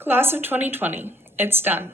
Class of 2020, it's done.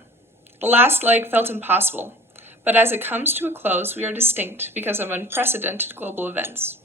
The last leg felt impossible, but as it comes to a close, we are distinct because of unprecedented global events.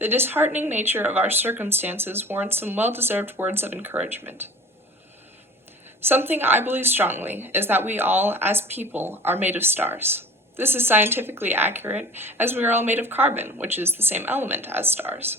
The disheartening nature of our circumstances warrants some well-deserved words of encouragement. Something I believe strongly is that we all, as people, are made of stars. This is scientifically accurate, as we are all made of carbon, which is the same element as stars.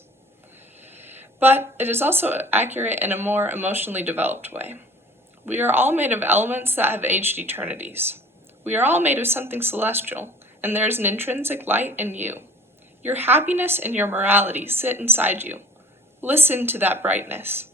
But it is also accurate in a more emotionally developed way. We are all made of elements that have aged eternities. We are all made of something celestial, and there is an intrinsic light in you. Your happiness and your morality sit inside you. Listen to that brightness.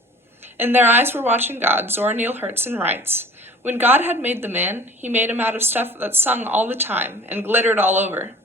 In their eyes were watching God, Zora Neale Hurston writes, "When God had made the man, he made him out of stuff that sung all the time and glittered all over.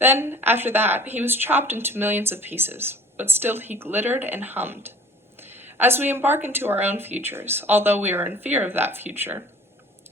Then, after that, he was chopped into millions of pieces, but still he glittered and hummed." As we embark into our own futures, although we are in fear of that future,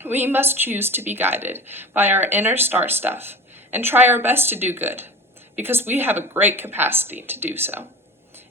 we must choose to be guided by our inner star stuff and try our best to do good, because we have a great capacity to do so.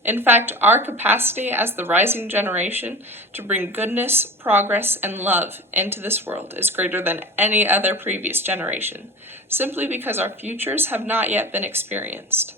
In fact, our capacity as the rising generation to bring goodness, progress, and love into this world is greater than any other previous generation, simply because our futures have not yet been experienced.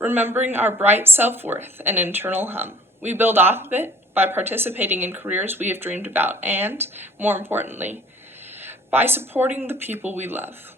Remembering our bright self-worth and internal hum, we build off of it by participating in careers we have dreamed about and, more importantly, by supporting the people we love.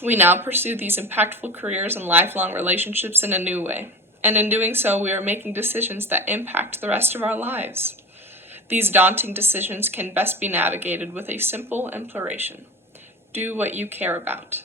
We now pursue these impactful careers and lifelong relationships in a new way, and in doing so, we are making decisions that impact the rest of our lives. These daunting decisions can best be navigated with a simple imploration: do what you care about.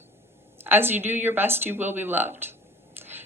As you do your best, you will be loved.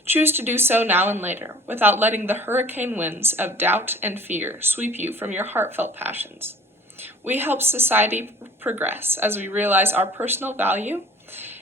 Choose to do so now and later, without letting the hurricane winds of doubt and fear sweep you from your heartfelt passions. We help society progress as we realize our personal value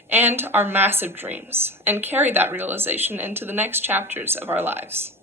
and our massive dreams, and carry that realization into the next chapters of our lives.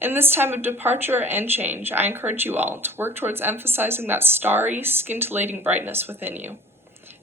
In this time of departure and change, I encourage you all to work towards emphasizing that starry, scintillating brightness within you.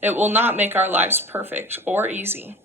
It will not make our lives perfect or easy,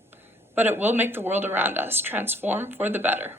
but it will make the world around us transform for the better.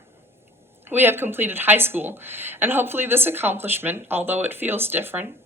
We have completed high school, and hopefully this accomplishment, although it feels different,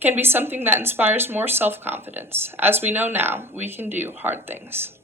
can be something that inspires more self-confidence. As we know now, we can do hard things.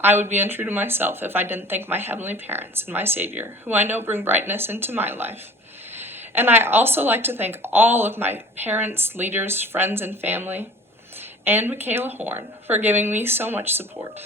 I would be untrue to myself if I didn't thank my heavenly parents and my Savior, who I know bring brightness into my life. And I also like to thank all of my parents, leaders, friends, and family, and Michaela Horn for giving me so much support.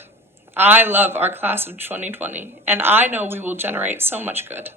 I love our class of 2020, and I know we will generate so much good.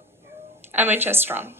MHS Strong.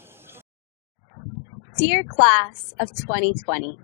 Dear Class of 2020,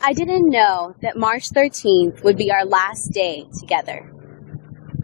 I didn't know that March 13th would be our last day together.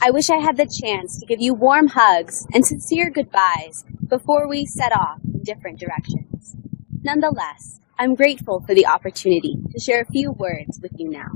I wish I had the chance to give you warm hugs and sincere goodbyes before we set off in different directions. Nonetheless, I'm grateful for the opportunity to share a few words with you now.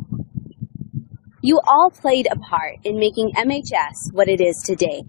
You all played a part in making MHS what it is today.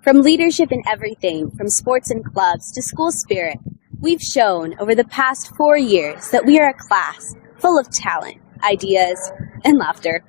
From leadership in everything from sports and clubs to school spirit, we've shown over the past 4 years that we are a class full of talent, ideas, and laughter.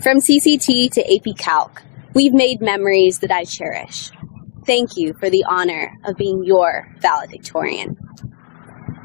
From CCT to AP Calc, we've made memories that I cherish. Thank you for the honor of being your valedictorian.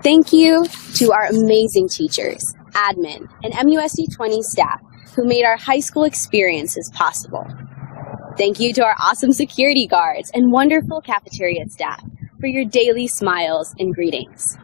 Thank you to our amazing teachers, admin, and MUSD 20 staff who made our high school experiences possible. Thank you to our awesome security guards and wonderful cafeteria staff for your daily smiles and greetings.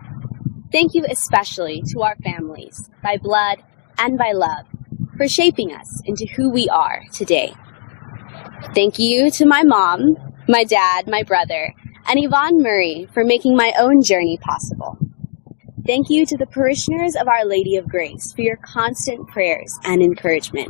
Thank you especially to our families, by blood and by love, for shaping us into who we are today. Thank you to my mom, my dad, my brother, and Yvonne Murray for making my own journey possible. Thank you to the parishioners of Our Lady of Grace for your constant prayers and encouragement.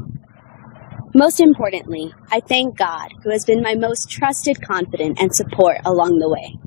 Most importantly, I thank God, who has been my most trusted confidant and support along the way.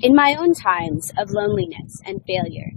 In my own times of loneliness and failure,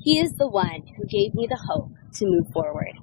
He is the one who gave me the hope to move forward.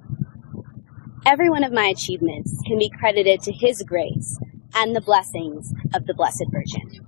Every one of my achievements can be credited to His grace and the blessings of the Blessed Virgin.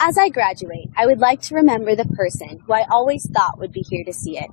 As I graduate, I would like to remember the person who I always thought would be here to see it.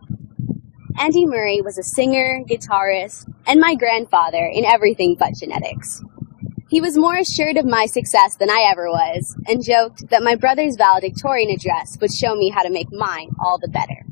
Andy Murray was a singer, guitarist, and my grandfather in everything but genetics. He was more assured of my success than I ever was, and joked that my brother's valedictorian address would show me how to make mine all the better.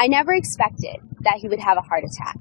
I never expected that he would have a heart attack,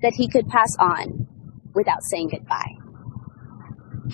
that he could pass on without saying goodbye.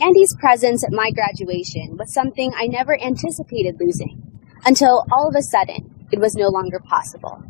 Andy's presence at my graduation was something I never anticipated losing, until all of a sudden it was no longer possible.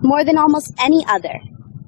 More than almost any other,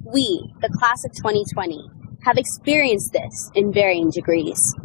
we, the class of 2020, have experienced this in varying degrees.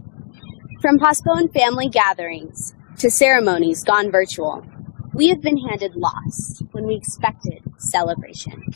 From postponed family gatherings to ceremonies gone virtual, we have been handed loss when we expected celebration.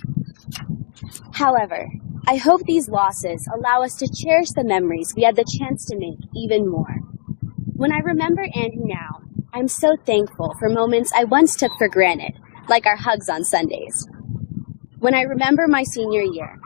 However, I hope these losses allow us to cherish the memories we had the chance to make even more. When I remember Andy now, I'm so thankful for moments I once took for granted, like our hugs on Sundays. When I remember my senior year,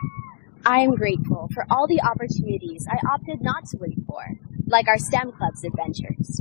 I am grateful for all the opportunities I opted not to wait for, like our STEM Club's adventures.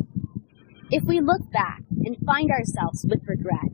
If we look back and find ourselves with regret,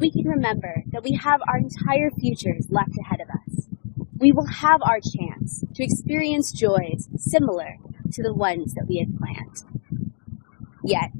we can remember that we have our entire futures left ahead of us. We will have our chance to experience joys similar to the ones that we had planned. Yet,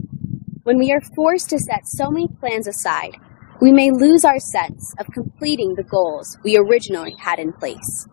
when we are forced to set so many plans aside, we may lose our sense of completing the goals we originally had in place.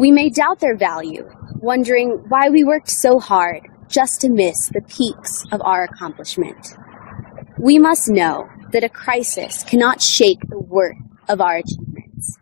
We may doubt their value, wondering why we worked so hard just to miss the peaks of our accomplishment. We must know that a crisis cannot shake the worth of our achievements.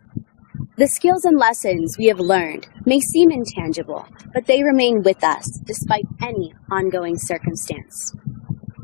The skills and lessons we have learned may seem intangible, but they remain with us despite any ongoing circumstance.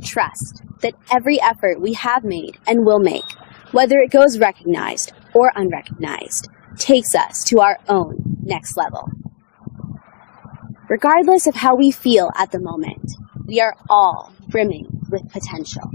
Trust that every effort we have made and will make, whether it goes recognized or unrecognized, takes us to our own next level. Regardless of how we feel at the moment, we are all brimming with potential.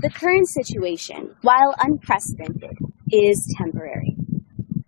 The current situation, while unprecedented, is temporary.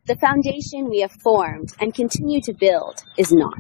The foundation we have formed and continue to build is not.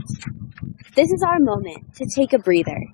This is our moment to take a breather,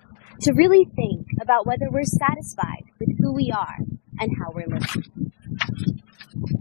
to really think about whether we're satisfied with who we are and how we're living.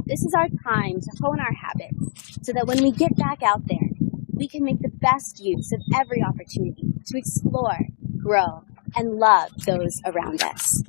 This is our time to hone our habits so that when we get back out there, we can make the best use of every opportunity to explore, grow, and love those around us.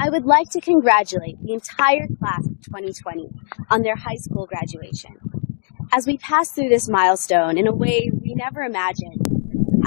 I would like to congratulate the entire class of 2020 on their high school graduation. As we pass through this milestone in a way we never imagined,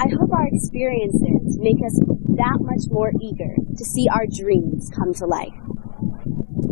I hope our experiences make us that much more eager to see our dreams come to life.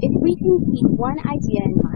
If we can keep one idea in mind,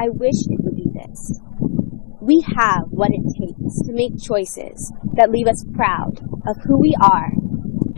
I wish it would be this. We have what it takes to make choices that leave us proud of who we are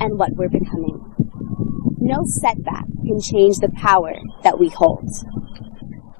and what we're becoming. No setback can change the power that we hold.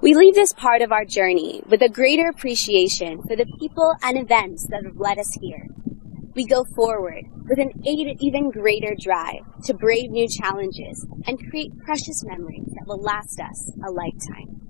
We leave this part of our journey with a greater appreciation for the people and events that have led us here. We go forward with an even greater drive to brave new challenges and create precious memories that will last us a lifetime.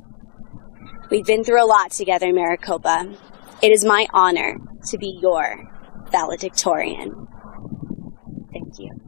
We've been through a lot together, Maricopa. It is my honor to be your valedictorian. Thank you.